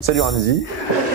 Salut Ramzi,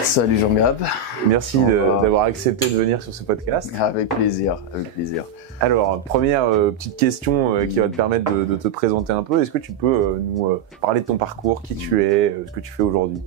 Salut Jean-Gab. merci d'avoir accepté de venir sur ce podcast. Avec plaisir, avec plaisir. Alors, première petite question qui va te permettre de te présenter un peu. Est-ce que tu peux nous parler de ton parcours, qui tu es, ce que tu fais aujourd'hui?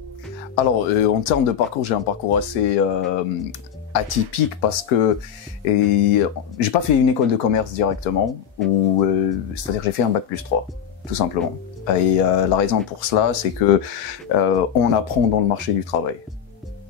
Alors, en termes de parcours, j'ai un parcours assez atypique parce que j'ai pas fait une école de commerce directement, c'est-à-dire j'ai fait un bac+3, tout simplement. Et la raison pour cela, c'est que on apprend dans le marché du travail.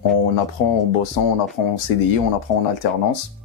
On apprend en bossant, on apprend en CDI, on apprend en alternance,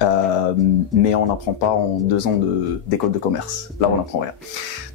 mais on n'apprend pas en 2 ans d'école de commerce. Là, on n'apprend rien.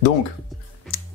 Donc,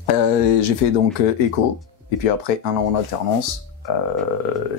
j'ai fait donc éco, et puis après 1 an en alternance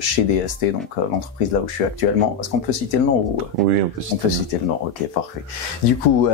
chez DST, donc l'entreprise là où je suis actuellement. Est-ce qu'on peut citer le nom ou... Oui, on peut citer le nom. Ok, parfait. Du coup,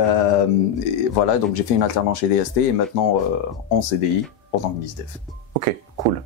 voilà, donc j'ai fait une alternance chez DST et maintenant en CDI en tant que BizDev. Ok, cool.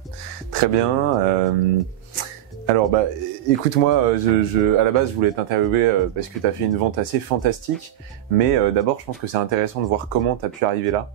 Très bien. Alors, écoute-moi, à la base, je voulais t'interviewer parce que tu as fait une vente assez fantastique, mais d'abord, je pense que c'est intéressant de voir comment tu as pu arriver là.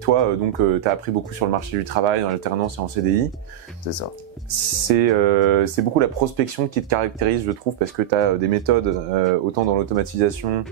Toi, donc, tu as appris beaucoup sur le marché du travail, en alternance et en CDI. C'est ça. C'est beaucoup la prospection qui te caractérise, je trouve, parce que tu as des méthodes, autant dans l'automatisation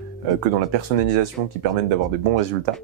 que dans la personnalisation, qui permettent d'avoir des bons résultats.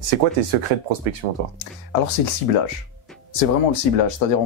C'est quoi tes secrets de prospection, toi? Alors, c'est le ciblage. C'est vraiment le ciblage, c'est-à-dire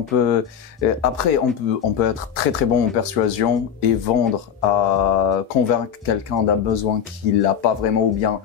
après on peut être très très bon en persuasion et vendre à convaincre quelqu'un d'un besoin qu'il n'a pas vraiment, ou bien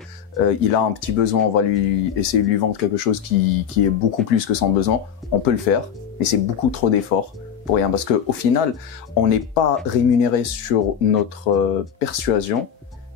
il a un petit besoin, on va essayer de lui vendre quelque chose qui est beaucoup plus que son besoin. On peut le faire, mais c'est beaucoup trop d'efforts pour rien, parce qu'au final on n'est pas rémunéré sur notre persuasion,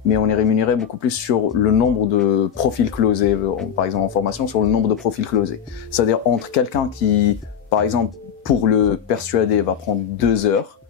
mais on est rémunéré beaucoup plus sur le nombre de profils closés, par exemple en formation, sur le nombre de profils closés. C'est-à-dire entre quelqu'un qui, par exemple, pour le persuader, va prendre 2 heures,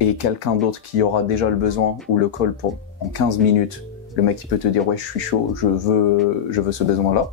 et quelqu'un d'autre qui aura déjà le besoin ou le call en 15 minutes, le mec qui peut te dire « ouais, je suis chaud, je veux ce besoin-là »,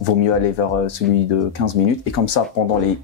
vaut mieux aller vers celui de 15 minutes, et comme ça, pendant les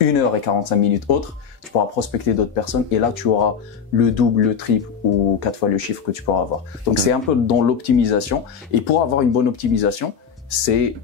1 heure et 45 minutes autres, tu pourras prospecter d'autres personnes et là tu auras le double, le triple ou 4 fois le chiffre que tu pourras avoir. Donc c'est un peu dans l'optimisation, et pour avoir une bonne optimisation, c'est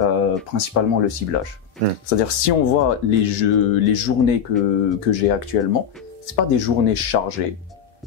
principalement le ciblage. C'est-à-dire si on voit les journées que j'ai actuellement, c'est pas des journées chargées,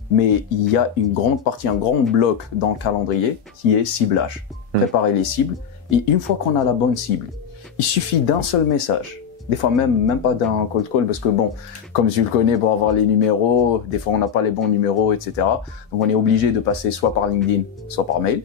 mais il y a une grande partie, un grand bloc dans le calendrier qui est ciblage. Préparer les cibles, et une fois qu'on a la bonne cible, il suffit d'un seul message. Des fois même pas d'un cold call, parce que bon, comme tu le connais, pour avoir les numéros, des fois on n'a pas les bons numéros, etc. Donc on est obligé de passer soit par LinkedIn, soit par mail.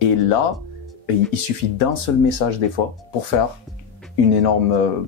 Et là, il suffit d'un seul message des fois pour faire une énorme,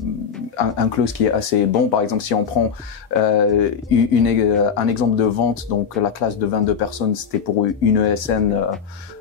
un close qui est assez bon. Par exemple, si on prend un exemple de vente, donc la classe de 22 personnes, c'était pour une ESN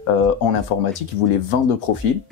en informatique, ils voulaient 22 profils.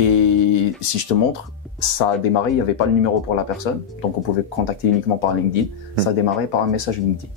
Et si je te montre, ça a démarré, il n'y avait pas le numéro pour la personne, donc on pouvait contacter uniquement par LinkedIn. Ça a démarré par un message LinkedIn.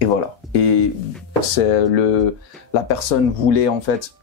Et voilà. Et la personne voulait, en fait,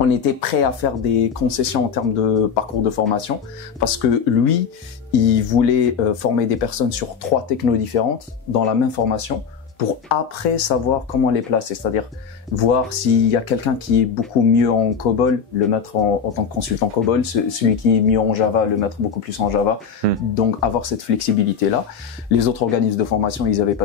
on était prêt à faire des concessions en termes de parcours de formation, parce que lui, il voulait former des personnes sur 3 technos différentes dans la même formation, pour après savoir comment les placer, c'est-à-dire voir s'il y a quelqu'un qui est beaucoup mieux en COBOL, le mettre en tant que consultant COBOL, celui qui est mieux en Java, le mettre beaucoup plus en Java, donc avoir cette flexibilité-là. Les autres organismes de formation, ils n'avaient pas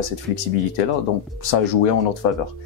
cette flexibilité-là, donc ça jouait en notre faveur.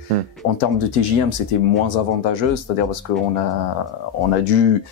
En termes de TJM, c'était moins avantageux, c'est-à-dire parce qu'on a dû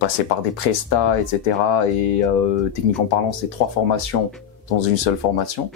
passer par des prestats, etc. Et techniquement parlant, c'est 3 formations dans une seule formation,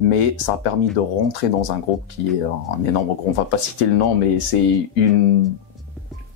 mais ça a permis de rentrer dans un groupe qui est un énorme groupe. On va pas citer le nom, mais c'est une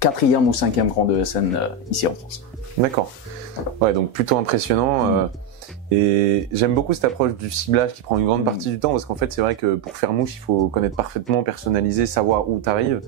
4e ou 5e grande ESN ici en France. D'accord. Ouais, donc plutôt impressionnant. Et j'aime beaucoup cette approche du ciblage qui prend une grande partie du temps, parce qu'en fait, c'est vrai que pour faire mouche, il faut connaître parfaitement, personnaliser, savoir où tu arrives.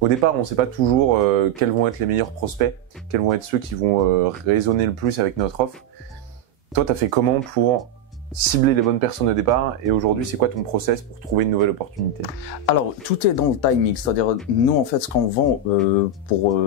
Au départ, on ne sait pas toujours quels vont être les meilleurs prospects, quels vont être ceux qui vont résonner le plus avec notre offre. Toi, tu as fait comment pour cibler les bonnes personnes au départ, et aujourd'hui c'est quoi ton process pour trouver une nouvelle opportunité? Alors tout est dans le timing, c'est-à-dire nous en fait ce qu'on vend, pour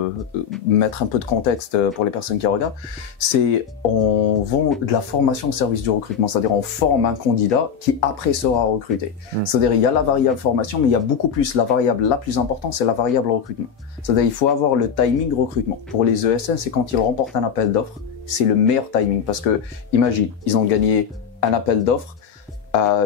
mettre un peu de contexte pour les personnes qui regardent, c'est on vend de la formation au service du recrutement, c'est-à-dire on forme un candidat qui après sera recruté. C'est-à-dire il y a la variable formation, mais il y a beaucoup plus, la variable la plus importante, c'est la variable recrutement. C'est-à-dire il faut avoir le timing recrutement. Pour les ESN, c'est quand ils remportent un appel d'offres, c'est le meilleur timing, parce que imagine, ils ont gagné un appel d'offres,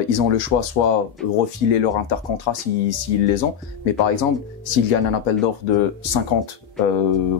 ils ont le choix soit refiler leur intercontrat s'ils les ont, mais par exemple, s'ils gagnent un appel d'offres de 50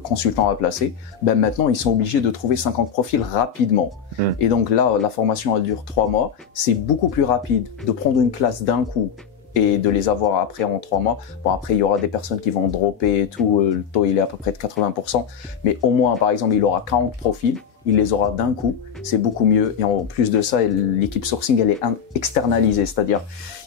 consultants à placer, ben maintenant ils sont obligés de trouver 50 profils rapidement. Et donc là, la formation elle dure 3 mois, c'est beaucoup plus rapide de prendre une classe d'un coup et de les avoir après en 3 mois. Bon, après, il y aura des personnes qui vont dropper et tout, le taux il est à peu près de 80%, mais au moins, par exemple, il aura 40 profils, il les aura d'un coup, c'est beaucoup mieux. Et en plus de ça, l'équipe sourcing, elle est externalisée, c'est-à-dire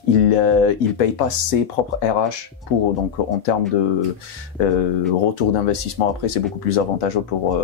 il paye pas ses propres RH pour, donc en termes de retour d'investissement après, c'est beaucoup plus avantageux pour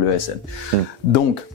le SN. Donc,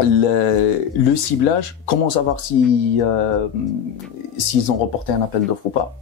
le ciblage, comment savoir s'ils ont reporté un appel d'offres ou pas?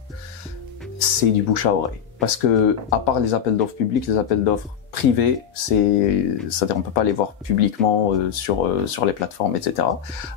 C'est du bouche à oreille. Parce que, à part les appels d'offres publics, les appels d'offres privés, c'est-à-dire on peut pas les voir publiquement sur les plateformes, etc.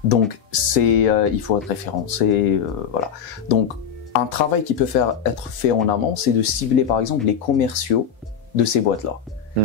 Donc, il faut être référencé, voilà. Donc, un travail qui peut être fait en amont, c'est de cibler, par exemple, les commerciaux de ces boîtes-là.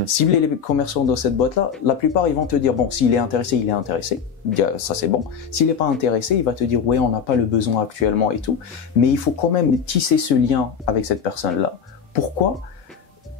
Cibler les commerçants dans cette boîte-là, la plupart, ils vont te dire, bon, s'il est intéressé, il est intéressé. Ça, c'est bon. S'il n'est pas intéressé, il va te dire, ouais, on n'a pas le besoin actuellement et tout. Mais il faut quand même tisser ce lien avec cette personne-là. Pourquoi?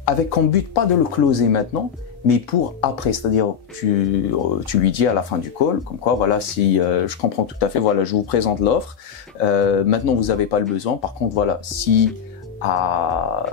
Avec comme but, pas de le closer maintenant, mais pour après. C'est-à-dire, tu lui dis à la fin du call, comme quoi, voilà, si je comprends tout à fait, voilà, je vous présente l'offre. Maintenant, vous n'avez pas le besoin. Par contre, voilà, si à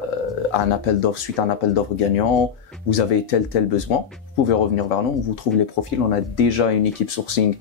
un appel d'offres, suite à un appel d'offres gagnant, vous avez tel besoin, vous pouvez revenir vers nous, on vous trouve les profils, on a déjà une équipe sourcing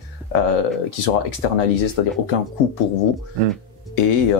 qui sera externalisée, c'est-à-dire aucun coût pour vous. Et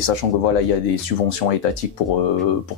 sachant que voilà, il y a des subventions étatiques pour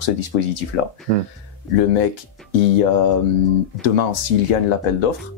ce dispositif-là. Le mec, demain, s'il gagne l'appel d'offres,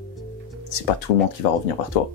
c'est pas tout le monde qui va revenir vers toi,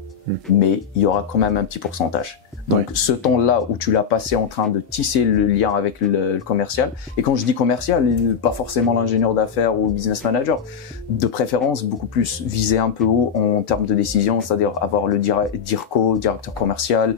mais il y aura quand même un petit pourcentage. Donc, ce temps-là où tu l'as passé en train de tisser le lien avec le commercial, et quand je dis commercial, pas forcément l'ingénieur d'affaires ou le business manager, de préférence beaucoup plus viser un peu haut en termes de décision, c'est-à-dire avoir le DIRCO, directeur commercial,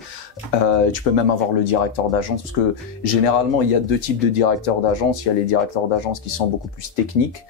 tu peux même avoir le directeur d'agence, parce que généralement, il y a 2 types de directeurs d'agence. Il y a les directeurs d'agence qui sont beaucoup plus techniques,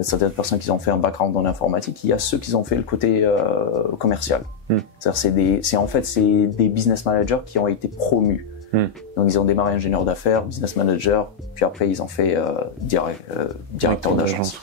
certaines personnes qui ont fait un background dans l'informatique, il y a ceux qui ont fait le côté commercial. C'est-à-dire c'est des business managers qui ont été promus. Donc ils ont démarré ingénieur d'affaires, business manager, puis après ils ont fait directeur d'agence.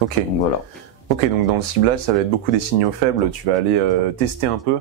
Ok. Donc voilà. Ok, donc dans le ciblage, ça va être beaucoup des signaux faibles. Tu vas aller tester un peu,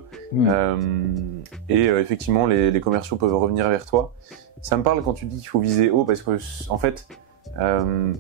et effectivement, les commerciaux peuvent revenir vers toi. Ça me parle quand tu dis qu'il faut viser haut, parce que en fait,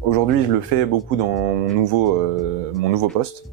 aujourd'hui, je le fais beaucoup dans mon nouveau poste.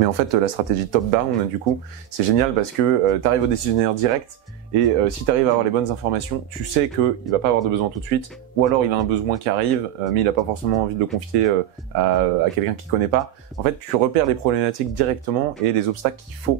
Mais en fait, la stratégie top-down, du coup, c'est génial parce que tu arrives au décisionnaire direct et si tu arrives à avoir les bonnes informations, tu sais qu'il va pas avoir de besoin tout de suite, ou alors il a un besoin qui arrive, mais il a pas forcément envie de le confier à quelqu'un qu'il connaît pas. En fait, tu repères les problématiques directement et les obstacles qu'il faut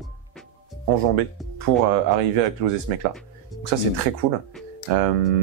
enjamber pour arriver à closer ce mec-là. Donc ça, c'est très cool.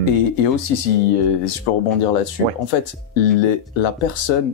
Et aussi, si je peux rebondir là-dessus, en fait, la personne,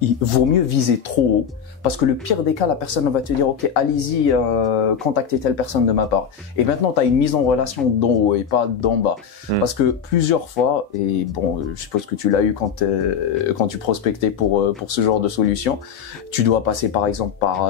il vaut mieux viser trop haut, parce que le pire des cas, la personne va te dire, ok, allez-y, contactez telle personne de ma part. Et maintenant, tu as une mise en relation d'en haut et pas d'en bas. Parce que plusieurs fois, et bon, je suppose que tu l'as eu quand tu prospectais pour ce genre de solution, tu dois passer par exemple par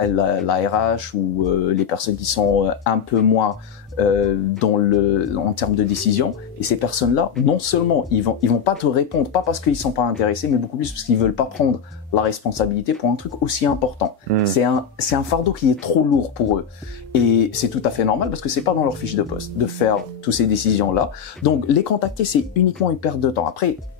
la RH ou les personnes qui sont un peu moins en termes de décision, et ces personnes-là, non seulement ils vont pas te répondre, pas parce qu'ils sont pas intéressés, mais beaucoup plus parce qu'ils veulent pas prendre la responsabilité pour un truc aussi important. C'est un fardeau qui est trop lourd pour eux, et c'est tout à fait normal parce que c'est pas dans leur fiche de poste de faire toutes ces décisions-là. Donc les contacter, c'est uniquement une perte de temps. Après,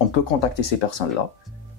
on peut contacter ces personnes-là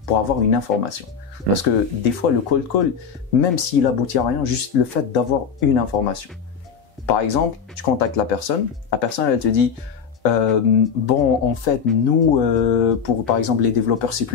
pour avoir une information. Parce que des fois, le cold call, même s'il aboutit à rien, juste le fait d'avoir une information. Par exemple, tu contactes la personne elle te dit bon, en fait, nous, pour par exemple les développeurs C++,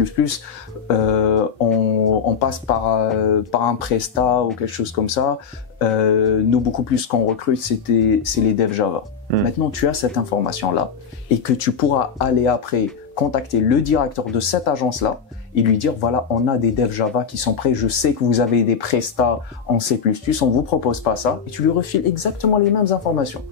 on passe par un Presta ou quelque chose comme ça. Nous, beaucoup plus qu'on recrute, c'est les devs Java. Maintenant, tu as cette information-là et que tu pourras aller après contacter le directeur de cette agence-là et lui dire, voilà, on a des devs Java qui sont prêts, je sais que vous avez des prestats en C++, on vous propose pas ça, et tu lui refiles exactement les mêmes informations.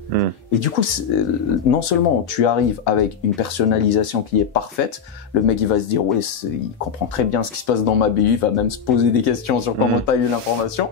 Et du coup, non seulement tu arrives avec une personnalisation qui est parfaite, le mec il va se dire, ouais, il comprend très bien ce qui se passe dans ma BU, il va même se poser des questions sur comment tu as eu l'information,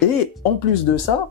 Et en plus de ça,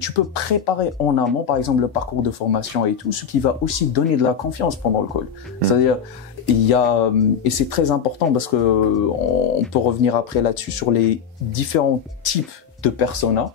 tu peux préparer en amont, par exemple, le parcours de formation et tout, ce qui va aussi donner de la confiance pendant le call. C'est-à-dire, et c'est très important parce que on peut revenir après là-dessus sur les différents types de personas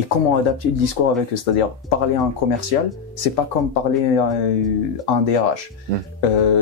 et comment adapter le discours avec eux. C'est-à-dire, parler à un commercial, c'est pas comme parler à un DRH.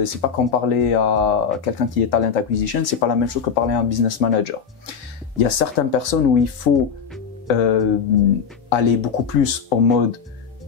C'est pas comme parler à quelqu'un qui est talent acquisition, c'est pas la même chose que parler à un business manager. Il y a certaines personnes où il faut aller beaucoup plus en mode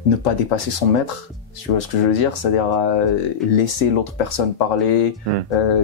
ne pas dépasser son maître, tu vois ce que je veux dire, c'est-à-dire laisser l'autre personne parler,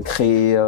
créer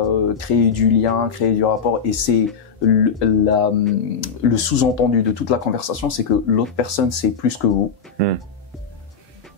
du lien, créer du rapport, et c'est le sous-entendu de toute la conversation, c'est que l'autre personne sait plus que vous,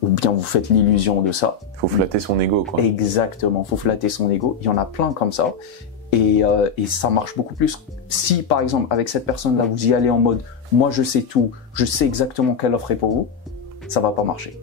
ou bien vous faites l'illusion de ça. Il faut flatter son ego, quoi. Exactement, il faut flatter son ego, il y en a plein comme ça. Et ça marche beaucoup plus. Si, par exemple, avec cette personne-là, vous y allez en mode « moi, je sais tout, je sais exactement quelle offre est pour vous », ça va pas marcher.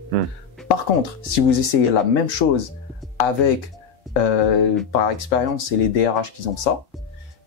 Par contre, si vous essayez la même chose avec, par expérience, c'est les DRH qui ont ça.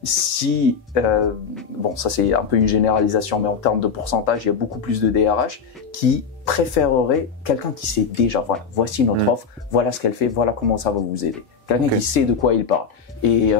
Si, bon, ça c'est un peu une généralisation, mais en termes de pourcentage, il y a beaucoup plus de DRH qui préféreraient quelqu'un qui sait déjà, voilà, voici notre offre, voilà ce qu'elle fait, voilà comment ça va vous aider. Quelqu'un qui sait de quoi il parle. Et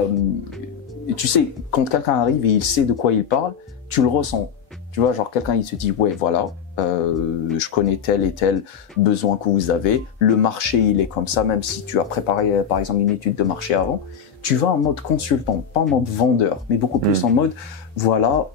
tu sais, quand quelqu'un arrive et il sait de quoi il parle, tu le ressens. Tu vois, genre quelqu'un il se dit, ouais, voilà, je connais tel et tel besoin que vous avez. Le marché, il est comme ça, même si tu as préparé, par exemple, une étude de marché avant. Tu vas en mode consultant, pas en mode vendeur, mais beaucoup plus en mode, voilà,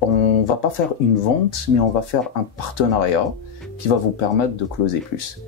on va pas faire une vente, mais on va faire un partenariat qui va vous permettre de closer plus.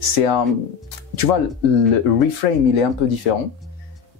C'est tu vois, le reframe, il est un peu différent,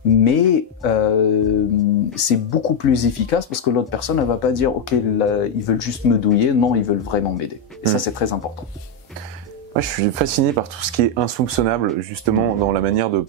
mais c'est beaucoup plus efficace parce que l'autre personne, elle va pas dire, ok, ils veulent juste me douiller, non, ils veulent vraiment m'aider. Et ça, c'est très important. Moi, je suis fasciné par tout ce qui est insoupçonnable, justement, dans la manière de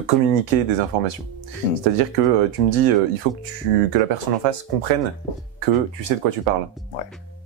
communiquer des informations. C'est-à-dire que tu me dis, il faut que la personne en face comprenne que tu sais de quoi tu parles. Ouais.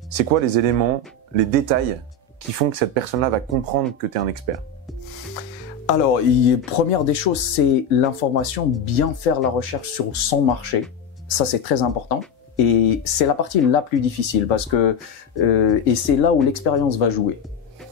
C'est quoi les éléments, les détails qui font que cette personne-là va comprendre que tu es un expert? Alors, première des choses, c'est l'information, bien faire la recherche sur son marché. Ça, c'est très important. Et c'est la partie la plus difficile parce que et c'est là où l'expérience va jouer.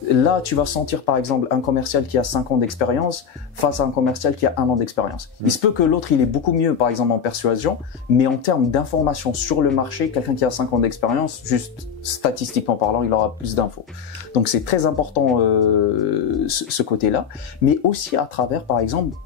Là, tu vas sentir, par exemple, un commercial qui a 5 ans d'expérience face à un commercial qui a 1 an d'expérience. Il se peut que l'autre, il est beaucoup mieux, par exemple, en persuasion, mais en termes d'informations sur le marché, quelqu'un qui a 5 ans d'expérience, juste statistiquement parlant, il aura plus d'infos. Donc, c'est très important ce côté-là, mais aussi à travers, par exemple,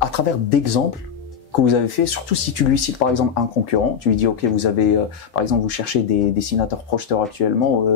à travers d'exemples que vous avez fait, surtout si tu lui cites par exemple un concurrent, tu lui dis ok, vous avez par exemple, vous cherchez des dessinateurs projeteurs actuellement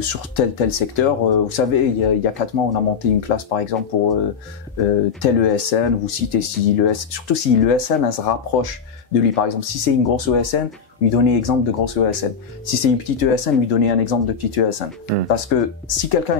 sur tel secteur, vous savez, il y a 4 mois on a monté une classe par exemple pour tel ESN, vous citez si surtout si l'ESN elle se rapproche de lui, par exemple si c'est une grosse ESN, lui donner exemple de grosse ESN. Si c'est une petite ESN, lui donner un exemple de petite ESN. Parce que si quelqu'un,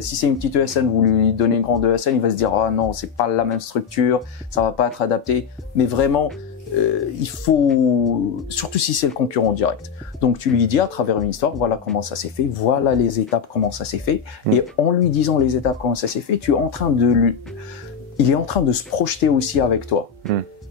si c'est une petite ESN, vous lui donnez une grande ESN, il va se dire ah non, c'est pas la même structure, ça va pas être adapté. Mais vraiment, il faut, surtout si c'est le concurrent direct. Donc tu lui dis à travers une histoire, voilà comment ça s'est fait, voilà les étapes comment ça s'est fait, et en lui disant les étapes comment ça s'est fait, il est en train de se projeter aussi avec toi.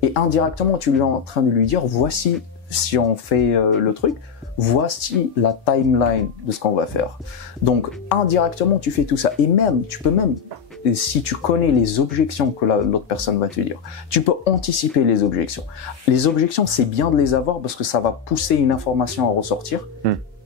Et indirectement, tu es en train de lui dire voici. Si on fait le truc, voici la timeline de ce qu'on va faire. Donc, indirectement, tu fais tout ça. Et même, tu peux même, si tu connais les objections que l'autre personne va te dire, tu peux anticiper les objections. Les objections, c'est bien de les avoir parce que ça va pousser une information à ressortir.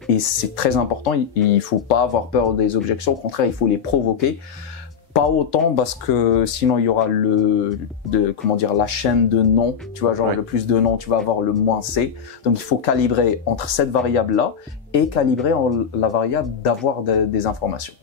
Et c'est très important. Il faut pas avoir peur des objections. Au contraire, il faut les provoquer. Pas autant parce que sinon il y aura la chaîne de non, tu vois, genre le plus de non, tu vas avoir le moins C. Donc il faut calibrer entre cette variable-là et calibrer la variable d'avoir des informations.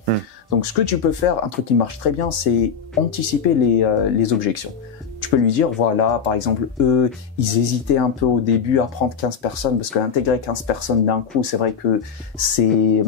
Donc ce que tu peux faire, un truc qui marche très bien, c'est anticiper les objections. Tu peux lui dire, voilà, par exemple, eux, ils hésitaient un peu au début à prendre 15 personnes parce qu'intégrer 15 personnes d'un coup, c'est vrai que c'est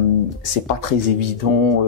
pas très évident.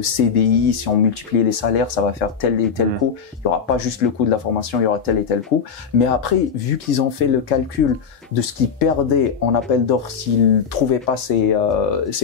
CDI, si on multiplie les salaires, ça va faire tel et tel coût. Il y aura pas juste le coût de la formation, il y aura tel et tel coût. Mais après, vu qu'ils ont fait le calcul de ce qu'ils perdaient en appel d'offres s'ils trouvaient pas ces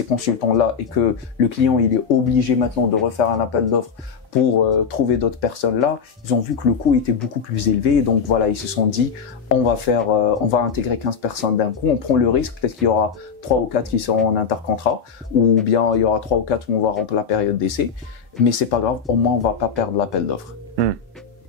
consultants-là et que le client, il est obligé maintenant de refaire un appel d'offres pour trouver d'autres personnes là. Ils ont vu que le coût était beaucoup plus élevé, donc voilà, ils se sont dit on va intégrer 15 personnes d'un coup, on prend le risque, peut-être qu'il y aura 3 ou 4 qui seront en intercontrat, ou bien il y aura 3 ou 4 où on va rentrer la période d'essai, mais c'est pas grave, au moins on va pas perdre l'appel d'offres.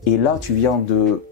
Et là, tu viens de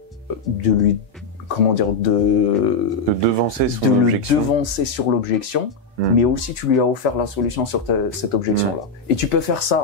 lui, comment dire, de devancer son de objection. le devancer sur l'objection, mais aussi tu lui as offert la solution sur cette objection-là. Et tu peux faire ça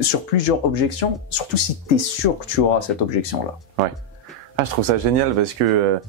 sur plusieurs objections, surtout si tu es sûr que tu auras cette objection-là. Ouais. Ah, je trouve ça génial parce que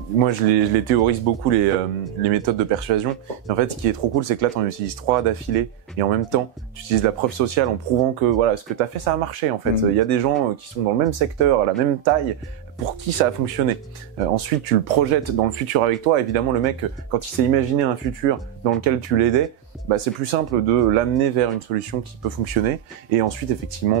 moi, je les théorise beaucoup, les méthodes de persuasion. Et en fait, ce qui est trop cool, c'est que là, tu en utilises 3 d'affilée et en même temps, tu utilises la preuve sociale en prouvant que voilà, ce que tu as fait, ça a marché. En fait, il y a des gens qui sont dans le même secteur, à la même taille, pour qui ça a fonctionné. Ensuite, tu le projettes dans le futur avec toi. Évidemment, le mec, quand il s'est imaginé un futur dans lequel tu l'aidais, bah, c'est plus simple de l'amener vers une solution qui peut fonctionner. Et ensuite, effectivement,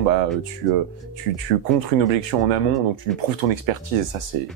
bah, tu contres une objection en amont, donc tu lui prouves ton expertise et ça, c'est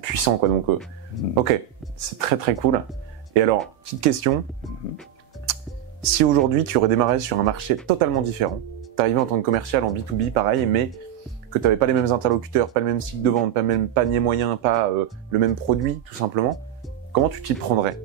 puissant, quoi. Donc, ok, c'est très très cool. Et alors, petite question. Si aujourd'hui, tu redémarrais sur un marché totalement différent, t'arrivais en tant que commercial en B2B, pareil, mais que tu n'avais pas les mêmes interlocuteurs, pas le même cycle de vente, pas le même panier moyen, pas le même produit, tout simplement, comment tu t'y prendrais ?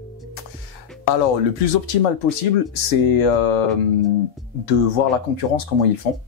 Alors, le plus optimal possible, c'est de voir la concurrence, comment ils font,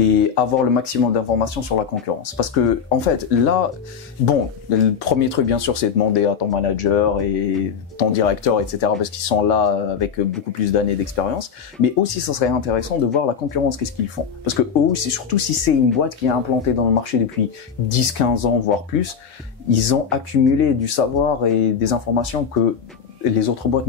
et avoir le maximum d'informations sur la concurrence. Parce que, en fait, là, bon, le premier truc, bien sûr, c'est de demander à ton manager et ton directeur, etc., parce qu'ils sont là avec beaucoup plus d'années d'expérience. Mais aussi, ça serait intéressant de voir la concurrence, qu'est-ce qu'ils font. Parce que eux, surtout si c'est une boîte qui est implantée dans le marché depuis 10-15 ans, voire plus, ils ont accumulé du savoir et des informations que les autres boîtes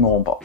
n'auront pas.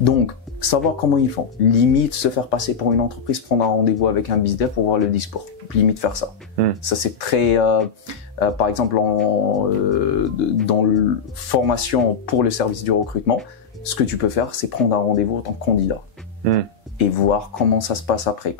Donc, savoir comment ils font. Limite, se faire passer pour une entreprise, prendre un rendez-vous avec un bizdev pour voir le discours. Limite, faire ça. Ça, c'est très... par exemple, dans la formation pour le service du recrutement, ce que tu peux faire, c'est prendre un rendez-vous en tant que candidat. Et voir comment ça se passe après.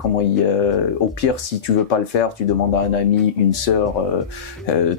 Au pire, si tu veux pas le faire, tu demandes à un ami, une sœur,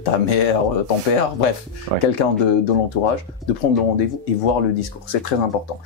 ta mère, ton père, bref, quelqu'un de l'entourage, de prendre le rendez-vous et voir le discours. C'est très important.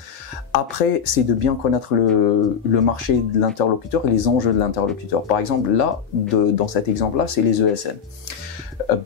Après, c'est de bien connaître le marché de l'interlocuteur et les enjeux de l'interlocuteur. Par exemple, là, dans cet exemple-là, c'est les ESN.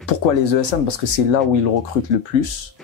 Pourquoi les ESN ? Parce que c'est là où ils recrutent le plus.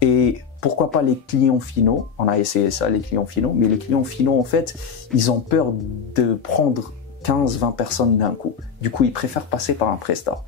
Et pourquoi pas les clients finaux ? On a essayé ça, les clients finaux. Mais les clients finaux, en fait, ils ont peur de prendre 15-20 personnes d'un coup. Du coup, ils préfèrent passer par un prestat.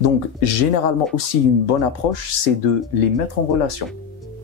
Donc, généralement aussi, une bonne approche, c'est de les mettre en relation.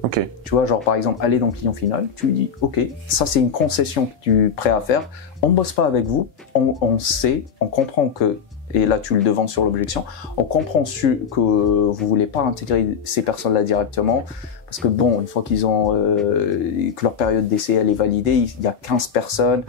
Ok. Tu vois, genre par exemple, aller dans le client final, tu lui dis, ok, ça c'est une concession que tu es prêt à faire. On bosse pas avec vous, on sait, on comprend que, et là tu le devances sur l'objection, on comprend que vous voulez pas intégrer ces personnes-là directement, parce que bon, une fois qu'ils ont que leur période d'essai elle est validée, il y a 15 personnes.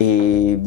Et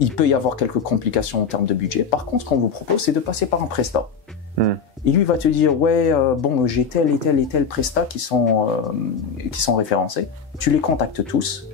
il peut y avoir quelques complications en termes de budget. Par contre, ce qu'on vous propose, c'est de passer par un prestat. Et lui va te dire, ouais, bon, j'ai tel et tel et tel prestat qui sont référencés. Tu les contactes tous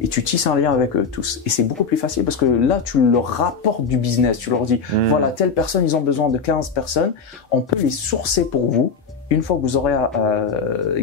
et tu tisses un lien avec eux tous. Et c'est beaucoup plus facile parce que là, tu leur rapportes du business. Tu leur dis, voilà, telle personne, ils ont besoin de 15 personnes. On peut les sourcer pour vous. Une fois que vous aurez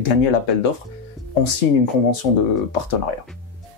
gagné l'appel d'offres, on signe une convention de partenariat.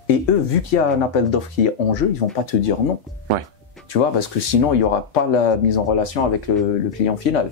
Et eux, vu qu'il y a un appel d'offres qui est en jeu, ils vont pas te dire non. Ouais. Tu vois, parce que sinon, il n'y aura pas la mise en relation avec le client final.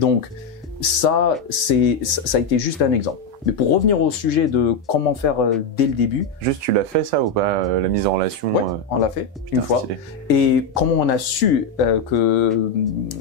Donc, ça a été juste un exemple. Mais pour revenir au sujet de comment faire dès le début... Juste, tu l'as fait ça ou pas, la mise en relation? Ouais, on l'a fait une fois. Stylé. Et comment on a su que...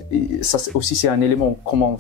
Et ça aussi, c'est un élément, comment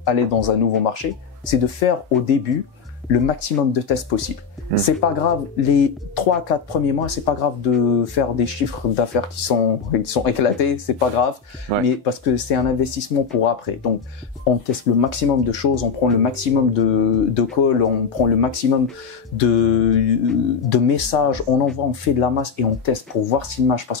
aller dans un nouveau marché, c'est de faire au début le maximum de tests possible. C'est pas grave, les 3 à 4 premiers mois, c'est pas grave de faire des chiffres d'affaires qui sont éclatés, c'est pas grave, mais parce que c'est un investissement pour après. Donc, on teste le maximum de choses, on prend le maximum de calls, on prend le maximum de messages, on envoie, on fait de la masse et on teste pour voir s'il marche parce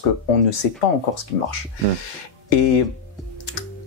qu'on ne sait pas encore ce qui marche. Et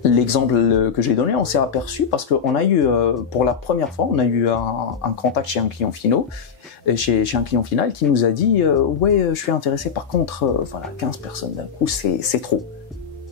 l'exemple que j'ai donné, on s'est aperçu parce qu'on a eu, pour la première fois, on a eu un contact chez un client final, chez un client final qui nous a dit ouais, je suis intéressé, par contre, voilà, 15 personnes d'un coup, c'est trop.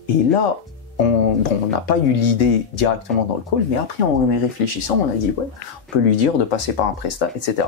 Et là, on n'a pas eu l'idée directement dans le call, mais après en y réfléchissant, on a dit ouais, on peut lui dire de passer par un prestat, etc.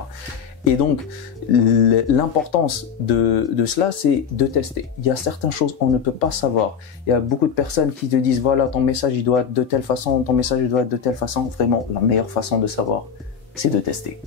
Et donc l'importance de cela, c'est de tester. Il y a certaines choses qu'on ne peut pas savoir. Il y a beaucoup de personnes qui te disent voilà, ton message il doit être de telle façon, ton message il doit être de telle façon. Vraiment, la meilleure façon de savoir, c'est de tester.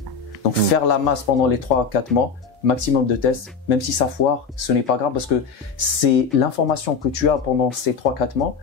Donc faire la masse pendant les 3 à 4 mois, maximum de tests, même si ça foire, ce n'est pas grave parce que c'est l'information que tu as pendant ces 3-4 mois,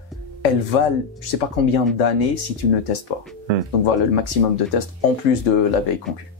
elle valent je ne sais pas combien d'années si tu ne testes pas. Donc voilà, le maximum de tests en plus de la veille concu.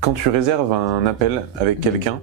Quand tu réserves un appel avec quelqu'un,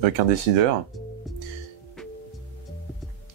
avec un décideur,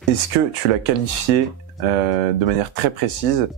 est-ce que tu l'as qualifié de manière très précise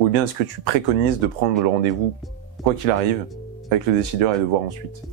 ou bien est-ce que tu préconises de prendre le rendez-vous, quoi qu'il arrive, avec le décideur et de voir ensuite?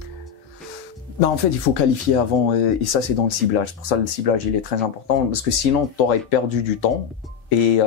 Ben en fait, il faut qualifier avant et ça, c'est dans le ciblage. Pour ça, le ciblage, il est très important parce que sinon, tu aurais perdu du temps et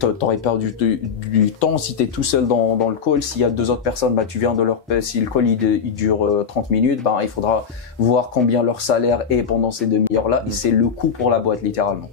tu aurais perdu du temps si tu es tout seul dans le call. S'il y a 2 autres personnes, ben, tu viens de leur... Si le call il dure 30 minutes, ben, il faudra voir combien leur salaire est pendant ces demi-heures-là et c'est le coût pour la boîte, littéralement.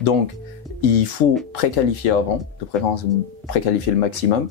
Donc, il faut préqualifier avant, de préférence préqualifier le maximum.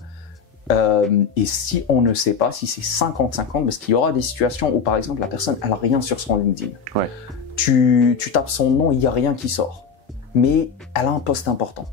Et si on ne sait pas, si c'est 50-50, parce qu'il y aura des situations où par exemple la personne elle a rien sur son LinkedIn. Ouais. Tu tapes son nom, il n'y a rien qui sort. Mais elle a un poste important.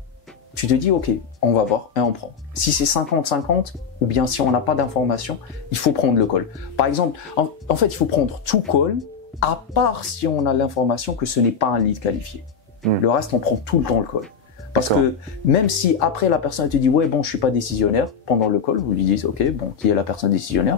Tu te dis ok, on va voir et on prend. Si c'est 50-50, ou bien si on n'a pas d'informations, il faut prendre le call. Par exemple, en fait il faut prendre tout call, à part si on a l'information que ce n'est pas un lead qualifié. Le reste on prend tout le temps le call. Parce que même si après la personne te dit ouais bon je suis pas décisionnaire pendant le call, vous lui dites ok bon qui est la personne décisionnaire,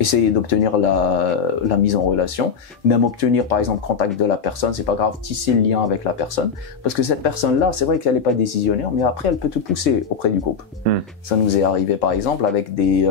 essayez d'obtenir la mise en relation, même obtenir par exemple contact de la personne, c'est pas grave, tisser le lien avec la personne parce que cette personne là c'est vrai qu'elle est pas décisionnaire mais après elle peut te pousser auprès du groupe. Ça nous est arrivé par exemple avec des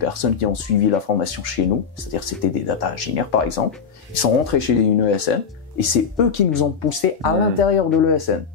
personnes qui ont suivi la formation chez nous, c'est-à-dire c'était des data engineers par exemple, ils sont rentrés chez une ESN et c'est eux qui nous ont poussé à l'intérieur de l'ESN.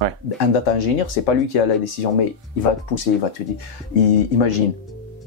Ouais. Un data engineer, c'est pas lui qui a la décision, mais il va te pousser, il va te dire. Imagine,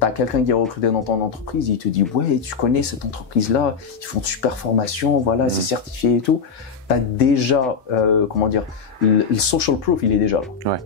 tu as quelqu'un qui est recruté dans ton entreprise, il te dit ouais, tu connais cette entreprise-là, ils font de super formations, voilà, c'est certifié et tout. Tu as déjà, comment dire, le social proof, il est déjà là. Ouais.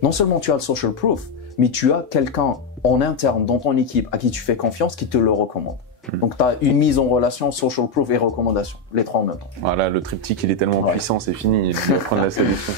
Non seulement tu as le social proof, mais tu as quelqu'un en interne dans ton équipe à qui tu fais confiance qui te le recommande. Donc, tu as une mise en relation, social proof et recommandation, les 3 en même temps. Voilà, le triptyque, il est tellement puissant, c'est fini, il doit prendre la solution.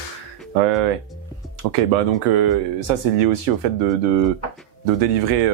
Ouais. Ok, bah donc ça c'est lié aussi au fait de délivrer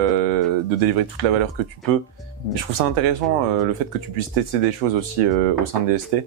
toute la valeur que tu peux. Et je trouve ça intéressant le fait que tu puisses tester des choses aussi au sein de DST. Et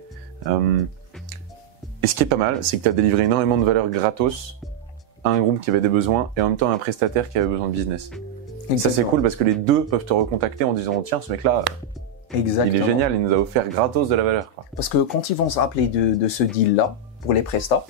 ce qui est pas mal, c'est que tu as délivré énormément de valeur gratos à un groupe qui avait des besoins et en même temps à un prestataire qui avait besoin de business. Exactement. Ça c'est cool parce que les deux peuvent te recontacter en disant tiens ce mec là il est génial, il nous a offert gratos de la valeur. Parce que quand ils vont se rappeler de ce deal là pour les prestats,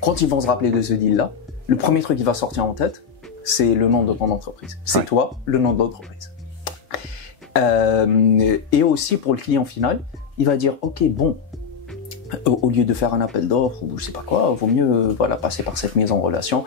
quand ils vont se rappeler de ce deal-là, le premier truc qui va sortir en tête, c'est le nom de ton entreprise. C'est toi, le nom de l'entreprise. Et aussi pour le client final, il va dire ok bon, au lieu de faire un appel d'offres ou je sais pas quoi, vaut mieux passer par cette mise en relation.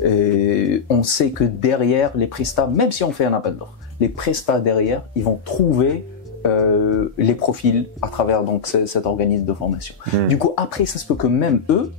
On sait que derrière les prestats, même si on fait un appel d'offres, les prestats derrière, ils vont trouver les profils à travers donc cet organisme de formation. Du coup après ça se peut que même eux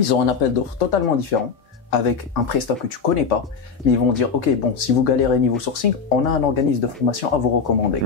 ils ont un appel d'offres totalement différent avec un prestat que tu connais pas, mais ils vont dire ok bon si vous galérez niveau sourcing, on a un organisme de formation à vous recommander.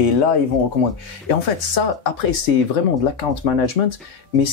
Et là ils vont recommander. Et en fait ça après c'est vraiment de l'account management, mais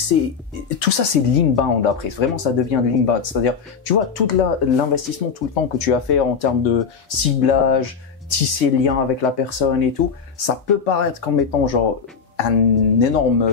tout ça c'est de l'inbound après. Vraiment ça devient de l'inbound, c'est-à-dire tu vois tout l'investissement, tout le temps que tu as fait en termes de ciblage, tisser lien avec la personne et tout, ça peut paraître comme étant genre un énorme,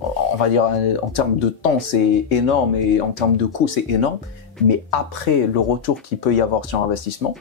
on va dire en termes de temps c'est énorme et en termes de coût c'est énorme, mais après le retour qu'il peut y avoir sur investissement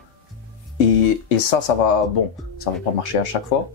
et ça va pas marcher à chaque fois,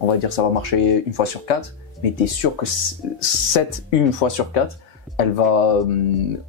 on va dire ça va marcher 1 fois sur 4, mais tu es sûr que cette 1 fois sur 4 elle va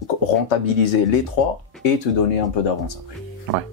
rentabiliser les 3 et te donner un peu d'avance après. Ouais.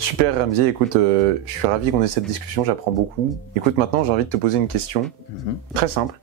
Super Ramzi, écoute, je suis ravi qu'on ait cette discussion, j'apprends beaucoup. Écoute, maintenant j'ai envie de te poser une question très simple.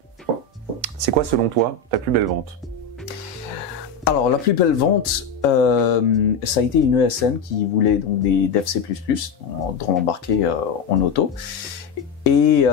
C'est quoi selon toi ta plus belle vente ? Alors, la plus belle vente, ça a été une ESN qui voulait donc des devs C++ dans l'embarqué en auto. Et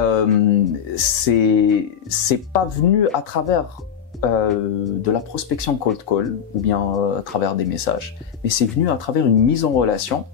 c'est pas venu à travers de la prospection cold call ou bien à travers des messages, mais c'est venu à travers une mise en relation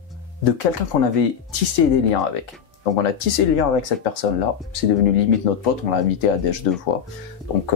de quelqu'un qu'on avait tissé des liens avec. Donc on a tissé le lien avec cette personne-là, c'est devenu limite notre pote, on l'a invité à Dej 2 fois. Donc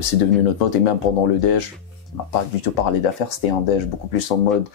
c'est devenu notre pote et même pendant le Dej, on n'a pas du tout parlé d'affaires, c'était un Dej beaucoup plus en mode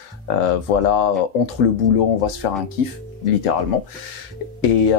voilà, entre le boulot on va se faire un kiff, littéralement. Et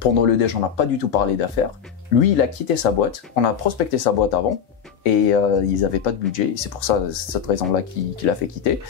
pendant le Dej on n'a pas du tout parlé d'affaires. Lui il a quitté sa boîte, on a prospecté sa boîte avant et ils n'avaient pas de budget, c'est pour ça, cette raison-là qu'il a fait quitter.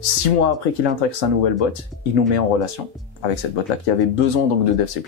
6 mois après qu'il intègre sa nouvelle boîte, il nous met en relation avec cette boîte-là qui avait besoin donc de dev C++.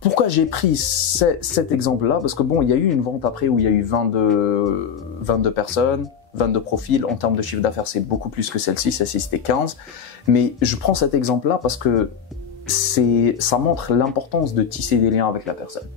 Pourquoi j'ai pris cet exemple-là? Parce que bon, il y a eu une vente après où il y a eu 22 personnes, 22 profils. En termes de chiffre d'affaires, c'est beaucoup plus que celle-ci. Celle-ci, c'était 15. Mais je prends cet exemple-là parce que ça montre l'importance de tisser des liens avec la personne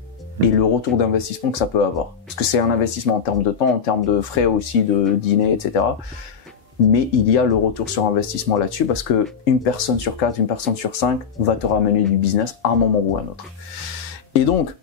et le retour d'investissement que ça peut avoir. Parce que c'est un investissement en termes de temps, en termes de frais aussi, de dîner, etc. Mais il y a le retour sur investissement là-dessus parce que une personne sur 4, une personne sur 5 va te ramener du business à un moment ou à un autre. Et donc,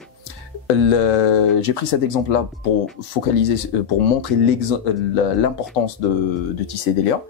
j'ai pris cet exemple-là pour focaliser, pour montrer l'importance de tisser des liens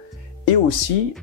et aussi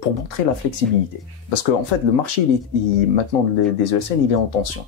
pour montrer la flexibilité. Parce qu'en fait, le marché, maintenant des ESN, il est en tension.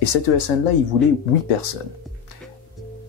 Et cette ESN-là, il voulait 8 personnes.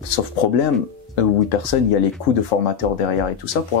Sauf problème, 8 personnes, il y a les coûts de formateur derrière et tout ça. Pour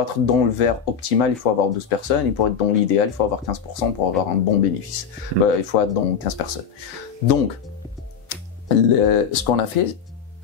être dans le vert optimal, il faut avoir 12 personnes. Et pour être dans l'idéal, il faut avoir 15% pour avoir un bon bénéfice. Il faut être dans 15 personnes. Donc, ce qu'on a fait,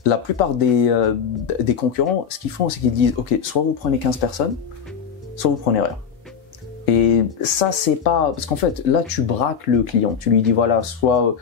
la plupart des concurrents, ce qu'ils font, c'est qu'ils disent, OK, soit vous prenez 15 personnes, soit vous prenez rien. Et ça, c'est pas... Parce qu'en fait, là, tu braques le client. Tu lui dis, voilà, soit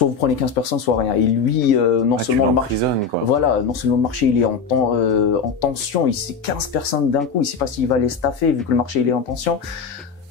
vous prenez 15 personnes, soit rien. Et lui, non seulement le marché... Voilà, non seulement le marché, il est en tension, il sait 15 personnes d'un coup, il sait pas s'il va les staffer, vu que le marché, il est en tension.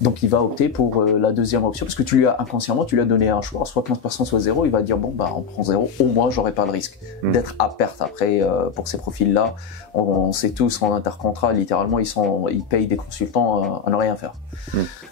Donc, il va opter pour la deuxième option, parce que tu lui as inconsciemment, tu lui as donné un choix, soit 15%, soit 0. Il va dire, bon, bah, on prend 0. Au moins, j'aurai pas le risque d'être à perte après, pour ces profils-là. On sait tous, en intercontrat, littéralement, ils payent des consultants à ne rien faire.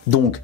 Donc,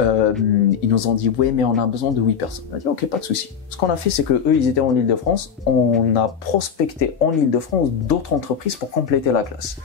ils nous ont dit, ouais, mais on a besoin de 8 personnes. On a dit, ok, pas de souci. Ce qu'on a fait, c'est que eux, ils étaient en Ile-de-France. On a prospecté en Ile-de-France d'autres entreprises pour compléter la classe.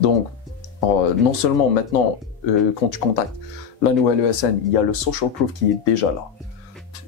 Donc, non seulement maintenant, quand tu contactes la nouvelle ESN, il y a le social proof qui est déjà là.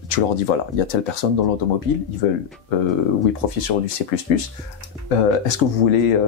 Tu leur dis, voilà, il y a telle personne dans l'automobile, ils veulent 8 profils sur du C++. Est-ce que vous voulez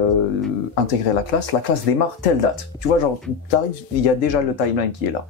intégrer la classe? La classe démarre telle date. Tu vois, genre, t'arrives, il y a déjà le timeline qui est là.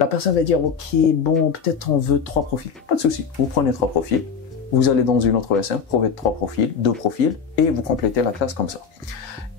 La personne va dire, ok, bon, peut-être on veut 3 profils. Pas de souci, vous prenez 3 profils, vous allez dans une autre ESN, vous prenez 3 profils, 2 profils, et vous complétez la classe comme ça.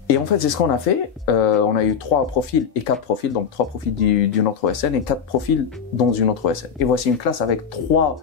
Et en fait, c'est ce qu'on a fait. On a eu 3 profils et 4 profils, donc 3 profils d'une autre ESN et 4 profils dans une autre ESN. Et voici une classe avec 3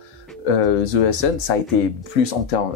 ESN. Ça a été plus en termes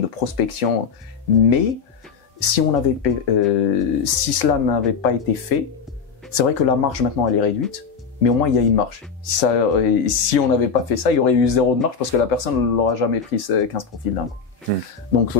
de prospection, mais si cela n'avait pas été fait, c'est vrai que la marge maintenant elle est réduite, mais au moins il y a une marge. Si on n'avait pas fait ça, il y aurait eu 0 de marge parce que la personne ne l'aura jamais pris 15 profils d'un coup. Donc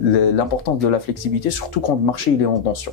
l'importance de la flexibilité, surtout quand le marché il est en tension.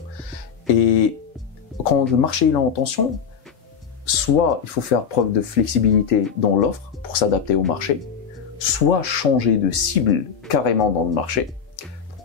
Et quand le marché il est en tension, soit il faut faire preuve de flexibilité dans l'offre pour s'adapter au marché, soit changer de cible carrément dans le marché.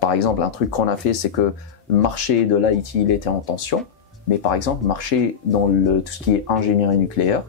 Par exemple, un truc qu'on a fait, c'est que le marché de l'IT il était en tension, mais par exemple, le marché dans tout ce qui est ingénierie nucléaire,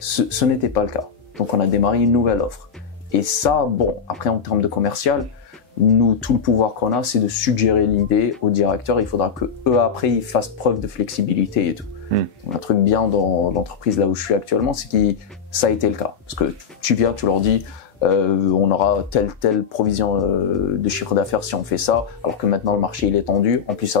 ce n'était pas le cas. Donc on a démarré une nouvelle offre. Et ça, bon, après en termes de commercial, nous, tout le pouvoir qu'on a, c'est de suggérer l'idée au directeur. Il faudra que eux après, ils fassent preuve de flexibilité et tout. Un truc bien dans l'entreprise là où je suis actuellement, c'est que ça a été le cas. Parce que tu viens, tu leur dis, on aura telle provision de chiffre d'affaires si on fait ça, alors que maintenant le marché il est tendu. En plus, ça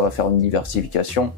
va faire une diversification.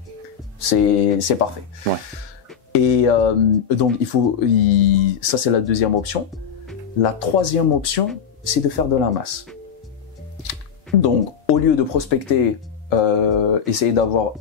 C'est parfait. Ouais. Et donc ça c'est la deuxième option. La troisième option, c'est de faire de la masse. Donc, au lieu de prospecter, essayer d'avoir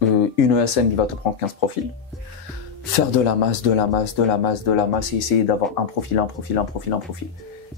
une ESN qui va te prendre 15 profils, faire de la masse, et essayer d'avoir un profil.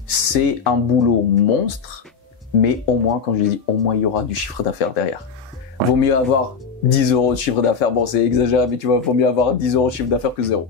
c'est un boulot monstre, mais au moins, quand je dis au moins, il y aura du chiffre d'affaires derrière. Vaut mieux avoir 10 euros de chiffre d'affaires. Bon, c'est exagéré, mais tu vois, vaut mieux avoir 10 euros de chiffre d'affaires que 0.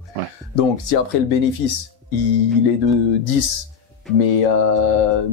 Donc, si après le bénéfice, il est de 10, mais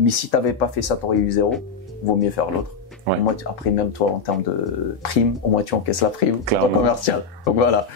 si tu n'avais pas fait ça, tu aurais eu 0, vaut mieux faire l'autre. Moi, après, même toi, en termes de prime, au moins tu encaisses la prime en commercial. Donc voilà,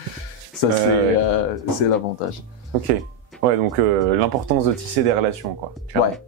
ça c'est l'avantage. Ok. Ouais, donc l'importance de tisser des relations, quoi. Ouais.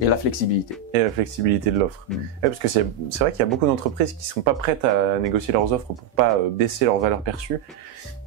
Et la flexibilité. Et la flexibilité de l'offre. Parce que c'est vrai qu'il y a beaucoup d'entreprises qui sont pas prêtes à négocier leurs offres pour pas baisser leur valeur perçue.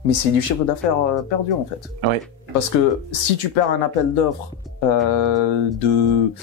Mais c'est du chiffre d'affaires perdu en fait. Oui. Parce que si tu perds un appel d'offres de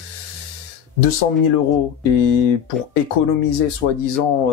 200 000 euros et pour économiser soi-disant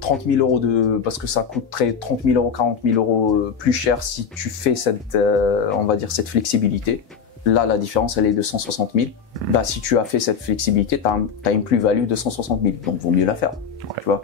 30 000 euros parce que ça coûterait 30 000 euros, 40 000 euros plus cher si tu fais cette, on va dire cette flexibilité. Là, la différence, elle est de 160 000. Bah, si tu as fait cette flexibilité, tu as une plus-value de 160 000. Donc, vaut mieux la faire. Tu vois.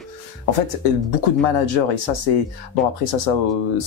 En fait, beaucoup de managers, et ça, c'est... Bon, après, ça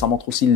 montre aussi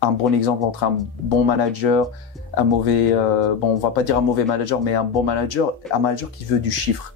un bon exemple entre un bon manager, un mauvais... bon, on va pas dire un mauvais manager, mais un bon manager, un manager qui veut du chiffre.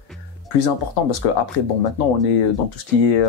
Plus important, parce que après, bon, maintenant, on est dans tout ce qui est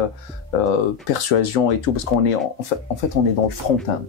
persuasion et tout, parce qu'on est... En fait, on est dans le front-end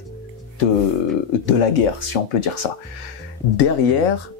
de la guerre, si on peut dire ça. Derrière,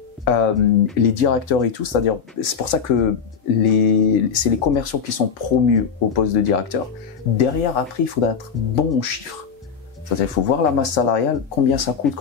les directeurs et tout, c'est-à-dire, c'est pour ça que c'est les commerciaux qui sont promus au poste de directeur. Derrière, après, il faudra être bon en chiffres. C'est-à-dire, il faut voir la masse salariale, combien ça coûte,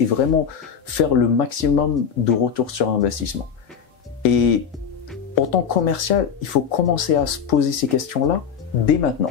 et vraiment faire le maximum de retour sur investissement. Et en tant que commercial, il faut commencer à se poser ces questions-là dès maintenant.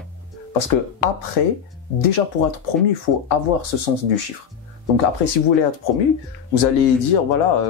Parce que après, déjà pour être promu, il faut avoir ce sens du chiffre. Donc après, si vous voulez être promu, vous allez dire, voilà,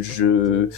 j'ai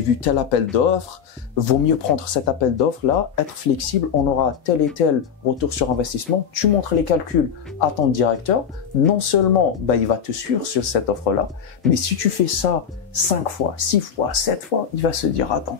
vu tel appel d'offres, vaut mieux prendre cet appel d'offres-là, être flexible, on aura tel et tel retour sur investissement, tu montres les calculs à ton directeur, non seulement bah, il va te suivre sur cette offre-là, mais si tu fais ça 5 fois, 6 fois, 7 fois, il va se dire, attends,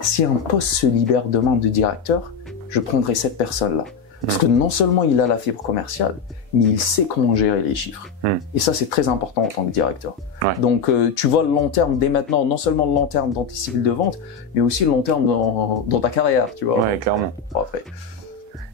si un poste se libère demain de directeur, je prendrai cette personne-là. Parce que non seulement il a la fibre commerciale, mais il sait comment gérer les chiffres. Et ça, c'est très important en tant que directeur. Donc, tu vois le long terme dès maintenant, non seulement le long terme dans tes cycles de vente, mais aussi le long terme dans ta carrière, tu vois. Ouais, clairement. Bon, après.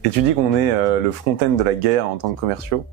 Et tu dis qu'on est le front-end de la guerre en tant que commerciaux.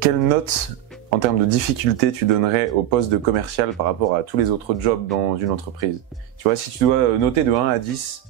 Quelle note, en termes de difficulté, tu donnerais au poste de commercial par rapport à tous les autres jobs dans une entreprise? Tu vois, si tu dois noter de 1 à 10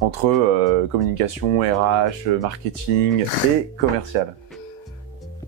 entre communication, RH, marketing et commercial.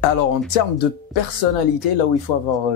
Alors, en termes de personnalité, là où il faut avoir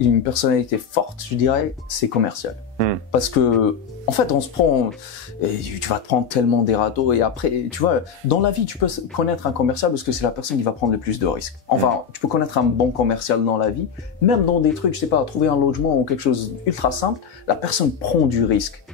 une personnalité forte, je dirais, c'est commercial. Parce que, en fait, on se prend, et tu vas te prendre tellement des râteaux et après, tu vois, dans la vie, tu peux connaître un commercial parce que c'est la personne qui va prendre le plus de risques. Enfin, tu peux connaître un bon commercial dans la vie, même dans des trucs, je sais pas, trouver un logement ou quelque chose ultra simple, la personne prend du risque.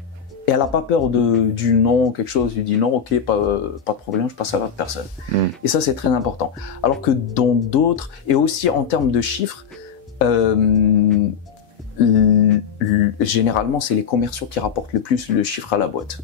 Et elle n'a pas peur du non, quelque chose, il dit non, ok, pas de problème, je passe à l'autre personne. Et ça, c'est très important. Alors que dans d'autres, et aussi en termes de chiffres, généralement, c'est les commerciaux qui rapportent le plus le chiffre à la boîte.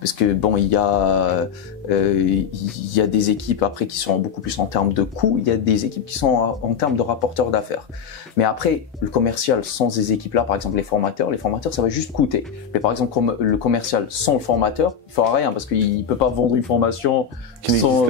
Parce que bon, il y a des équipes après qui sont beaucoup plus en termes de coûts, il y a des équipes qui sont en termes de rapporteurs d'affaires. Mais après, le commercial sans ces équipes-là, par exemple les formateurs, ça va juste coûter. Mais par exemple, comme le commercial sans le formateur, il fera rien parce qu'il peut pas vendre une formation sans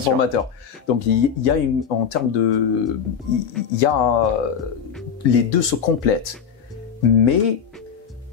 formateur. Donc il y a en termes de, les deux se complètent. Mais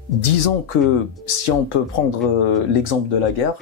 disons que si on peut prendre l'exemple de la guerre,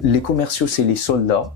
les commerciaux c'est les soldats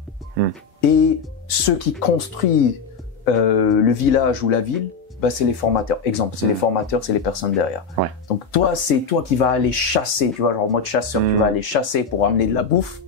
et ceux qui construisent le village ou la ville, bah, c'est les formateurs. Exemple, c'est les formateurs, c'est les personnes derrière. Donc toi, c'est toi qui vas aller chasser, tu vois, genre en mode chasseur, tu vas aller chasser pour amener de la bouffe.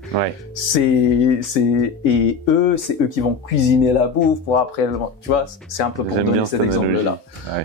Et eux, c'est eux qui vont cuisiner la bouffe pour après, tu vois, c'est un peu pour donner cet exemple-là.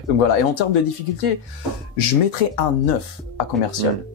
Donc voilà. Et en termes de difficulté, je mettrais un 9 à commercial.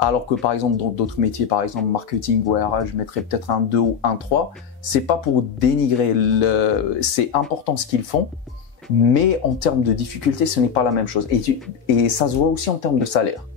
Alors que par exemple, dans d'autres métiers, par exemple marketing ou RH, je mettrais peut-être un 2 ou un 3. C'est pas pour dénigrer c'est important ce qu'ils font. Mais en termes de difficulté, ce n'est pas la même chose. Et ça se voit aussi en termes de salaire.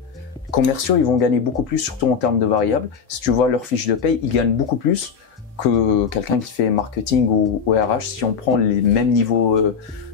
Les commerciaux, ils vont gagner beaucoup plus, surtout en termes de variables. Si tu vois leur fiche de paye, ils gagnent beaucoup plus que quelqu'un qui fait marketing ou RH si on prend les mêmes niveaux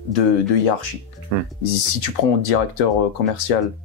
de hiérarchie. Si tu prends un directeur commercial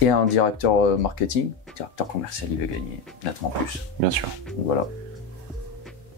et un directeur marketing, le directeur commercial, il va gagner nettement plus. Bien sûr. Donc, voilà.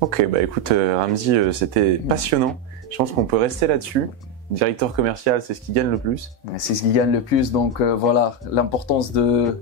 Ok, bah écoute, Ramzy, c'était passionnant. Je pense qu'on peut rester là-dessus. Directeur commercial, c'est ce qui gagne le plus. C'est ce qui gagne le plus, donc voilà, l'importance de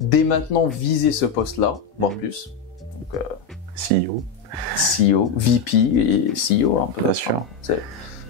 dès maintenant viser ce poste-là, voire plus. Donc, CEO, VP et CEO un peu. Bien sûr.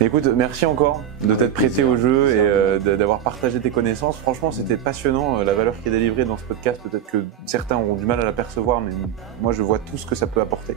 Écoute, merci encore de t'être prêté au jeu et d'avoir partagé tes connaissances. Franchement, c'était passionnant. La valeur qui est délivrée dans ce podcast, peut-être que certains auront du mal à la percevoir, mais moi, je vois tout ce que ça peut apporter.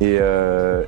Et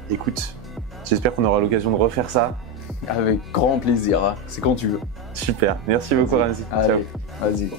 écoute, j'espère qu'on aura l'occasion de refaire ça. Avec grand plaisir, hein. C'est quand tu veux. Super. Merci beaucoup, Ramzy. Allez, vas-y.